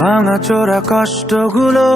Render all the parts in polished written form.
ভাঙাচোরা কষ্টগুলো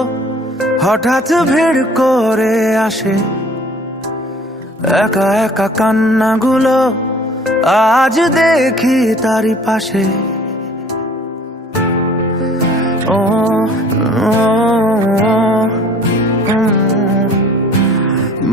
হঠাৎ ভিড় করে আসে, একা একা কান্নাগুলো আজ দেখি তারই পাশে। ও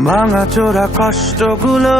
ভাঙাচোরা কষ্টগুলো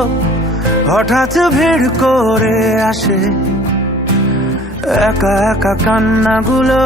হঠাৎ ভিড় করে আসে, একা একা কান্নাগুলো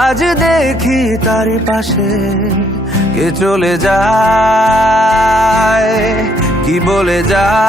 আজ দেখি তারই পাশে। কে চলে যায়, কি বলে যায়,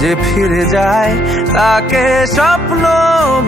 যে ফিরে যায় তাকে স্বপ্ন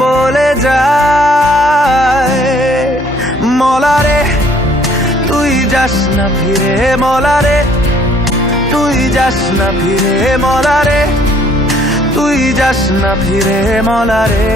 বলে যায়। মলারে তুই যাস না ফিরে, মলারে তুই যাস না ফিরে, মলারে তুই যাস না ফিরে, মলারে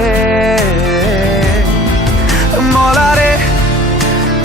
মলারে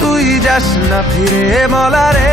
তুই যাস না ফিরে, মলারে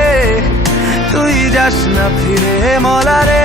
তুই যাস না ফিরে, মলারে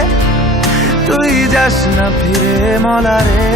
তুই যাস না ফিরে, মলারে।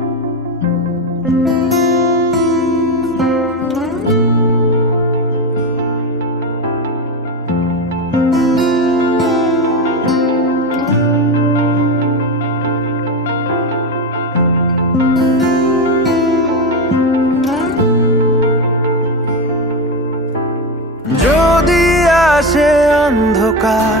যদি আসে অন্ধকার,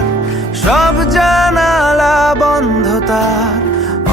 সব জানালা বন্ধ, তার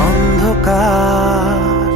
অন্ধকার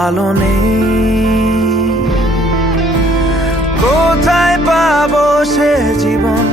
আলো নেই। কোথায় পাবো সে জীবন,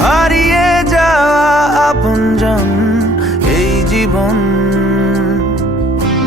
হারিয়ে যাওয়া আপনজন, এই জীবন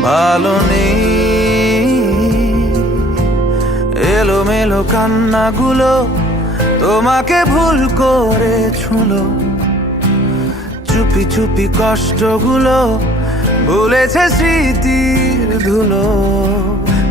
ভালো নেই। এলোমেলো কান্নাগুলো তোমাকে ভুল করে ছুঁলো, চুপি চুপি কষ্টগুলো ভুলেছে স্মৃতির ধুলো।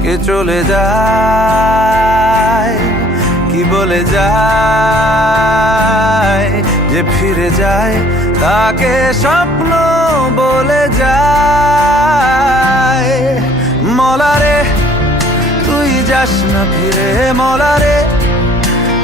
কে চলে যায়, কি বলে যায়, যে ফিরে যায় তাকে স্বপ্ন বলে যায়। মলারে তুই যাস না ফিরে, মলারে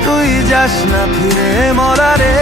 তুই যাস না ফিরে, মলারে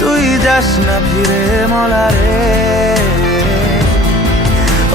তুই যাস না ফিরে, মলারে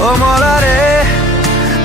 ও মলারে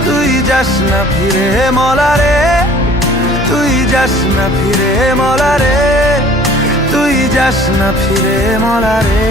তুই যাস না ফিরে, মলারে তুই যাস না ফিরে, মলারে তুই যাস না ফিরে, মলারে।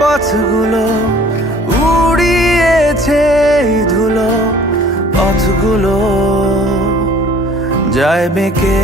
পথগুলো উড়িয়েছে ধুলো, পথগুলো যায় বেঁকে।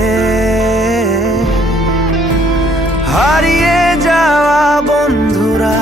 হারিয়ে যাওয়া বন্ধুরা,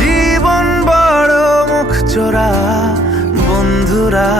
জীবন বড় মুখ চোরা, বন্ধুরা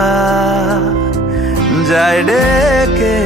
যায় ডেকে।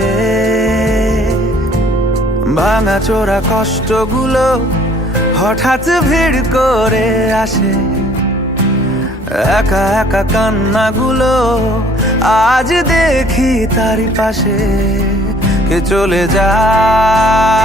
ভাঙাচোরা কষ্টগুলো হঠাৎ ভিড় করে আসে, একা একা কান্নাগুলো আজ দেখি তারই পাশে। কে চলে যায়,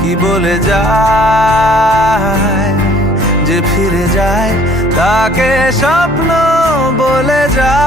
কি বলে যায়, যে ফিরে যায় তাকে স্বপ্ন বলে যায়।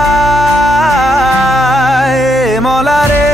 মলারে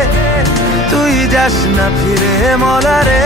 তুই যাস না ফিরে, মলারে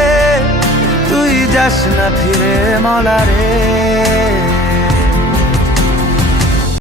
তুই যাস না ফিরে, মলারে।